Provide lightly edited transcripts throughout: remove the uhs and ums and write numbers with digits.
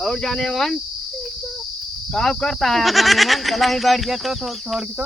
और जाने मन काम करता है यार जाने मन। चला ही बैठ गया तो थोड़ की तो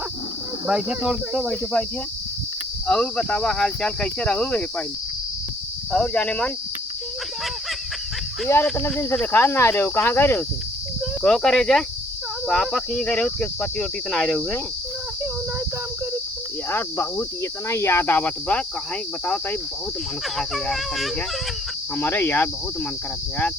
बैठे थोड़ की तो बैठे बैठे। और बतावा हाल चाल कैसे रहू है पहले। और जाने मन तू यार इतने दिन से दिखा ना आ रहे हो, कहाँ गए रहे हो तुम? को करे जा पापा कहीं गए हो कि पति वोटी तो ना आ रहे हुए यार। बहुत इतना याद आवत बा कहाँ बताओ ताई, बहुत मन करा थे यार करे जा हमारे यार, बहुत मन करा था यार।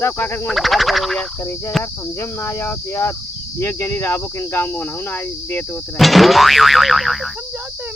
तब काका मन भाग करो यार करे जा यार, समझे में ना आओ तो यार एक जनी राबो किन काम में ना दे तो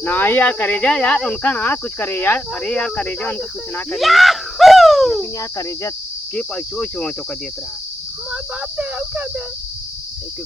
ना यार करे जा यार, उनका ना कुछ करे यार। अरे यार करे जा उनका कुछ ना करे, लेकिन यार करे जा के पैसों छो तो का देत रहा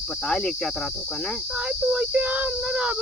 पता ले चाहत रहा तो का ना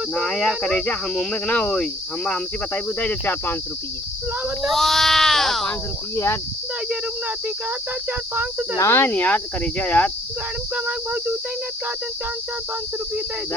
ना यार करे जा हम उम्मीद ना होई हम हमसे बताई बुदा 4-5 रुपये 4-5 रुपये यार ना यार करे जा यार दे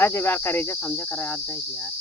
दे यार करे जा समझा करा यार दे यार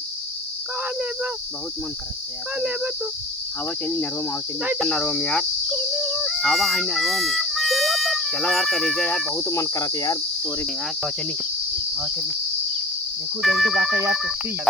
बहुत मन करता यार। हवा चली नरवा में, चली नरवा में यार, हवा है नरवा में। चला यार करे जा यार, बहुत मन करता यार तोरे यार। हवा चली देखो जल्दी बात है यार टूटती यार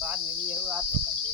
बाद मेरी ये बात रोकन दे।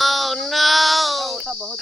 ओह नो बहुत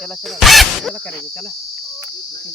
चला चला चला करेंगे चला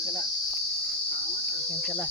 चला चला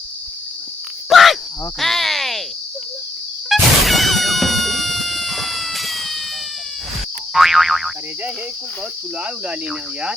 करे जा हे कुल बहुत फुला उला लेना यार।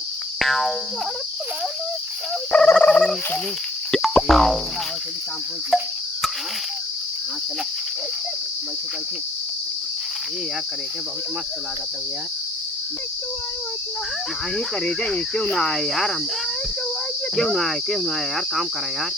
चली चली काम पहुंच गया। हाँ चला बैठे बैठे ये यार करे जा बहुत मस्त लगा था यार। नहीं करे जा क्यों ना आए यार, हम क्यों ना आए यार, काम करा यार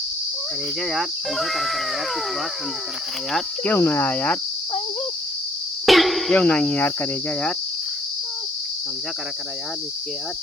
करे जा यार, समझा करा यार, कुछ बात समझा करा यार, क्यों ना आया यार, क्यों नहीं है यार करे जा यार, समझा करा यार इसके यार।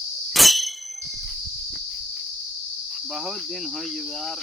बहुत दिन हो यार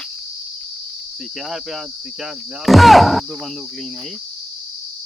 शिकार पे आज शिकार ज्यादा दो बंदूक ली नहीं,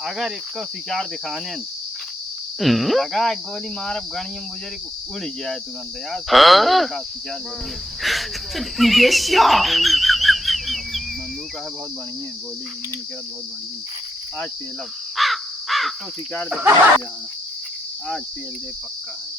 अगर एक को शिकार दिखाने लगा एक गोली मारब गणी में बुझरी उड़ जाए तुरंत यार। का शिकार बंदूक है बहुत बढ़िया, गोली निकलत बहुत बढ़िया। आज पेलब एक को शिकार दिखाने जहाँ आज पेल दे पक्का है।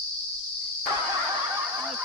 आज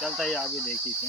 चलता ही आगे देखी थे।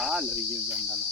हाल रही है जंगल में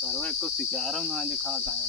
सरवे को शिकारों ना दिखाता है।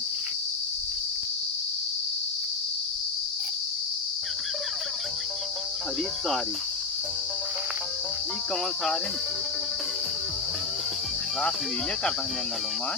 अरे सारी ये कौन सारे रास लीले करता है जंगलों में,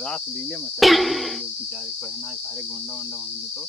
रास लीले मचा लोग बेचारे पहना सारे गुंडा वंडा होंगे तो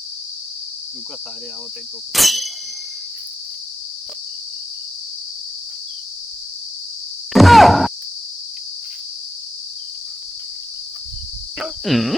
रुका सारे आवत है तो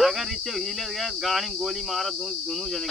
अगर नीचे हिले गया गाड़ी में गोली मारा दोनों जने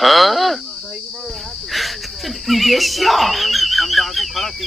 हम डाकू खड़ा थी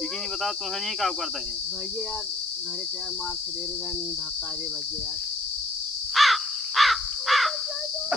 लेकिन ये बताओ तुम्हें नहीं क्या करता है भैया यार घरे पे यार मार के दे रहे नहीं भागता रे भैया यार।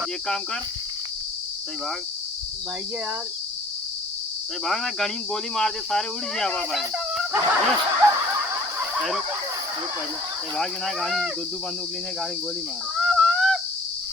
ये काम कर सही भाग भैया यार सही भाग ना, गणी में गोली मार दे सारे उड़ गया बाबा पहले सही भाग ना, गाड़ी दो बंदूक लेने गाड़ी में गोली मारा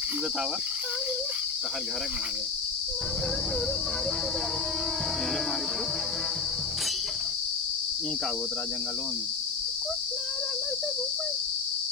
ये बतावा तो हर घर कहाँ गए यही का होता रहा जंगलों में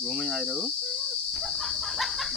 घूमे आए रहो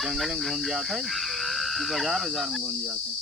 जंगल में घूम जाता है बाजार में घूम जाते हैं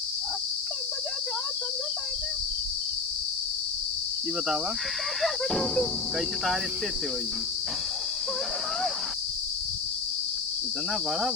ये बतावा कैसे तारे से हो इतना बड़ा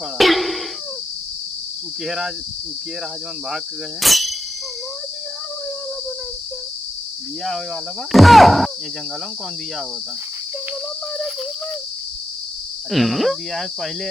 उके राजवन भाग गए हैं दिया होए वाला बा। ये जंगलों में कौन दिया होता? अच्छा मतलब दिया है पहले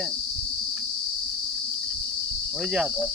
हो जाता।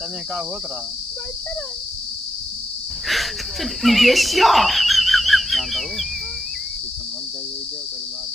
तब का होत रहा जानता हूँ कुछ हम गए दे ओकर बाद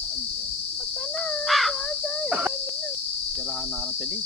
भाग गया। चला हाँ नारा चली।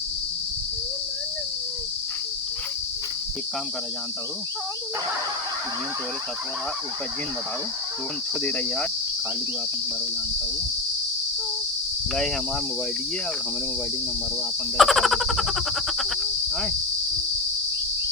एक काम करा जानता हूँ जिन तोरे सतवा ऊपर जिन बताओ तो छो दे रही यार खाली तू आप नंबर जानता हूँ लाई हमार मोबाइल है और हमारे मोबाइल नंबर वो अपन दे आए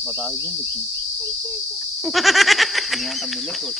बताओ जिन लेकिन यहाँ तब मिले तो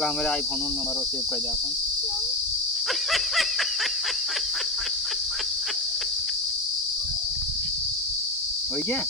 ला हमारे आईफोन नंबर सेव कर दे अपन हो गया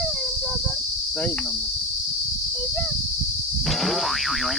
सही नंबर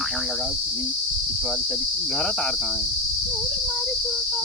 फोन लगाओ पिछवाड़ी चली घर तार कहाँ है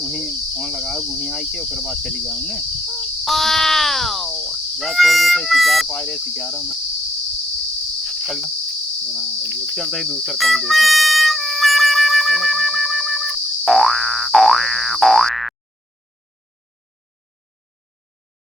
वहीं फोन लगाओ वहीं आई के ओकर बाद चली जाओ ने जा छोड़ देते शिकार पाए रहे शिकारों में चल हाँ ये चलता ही दूसरा काम देता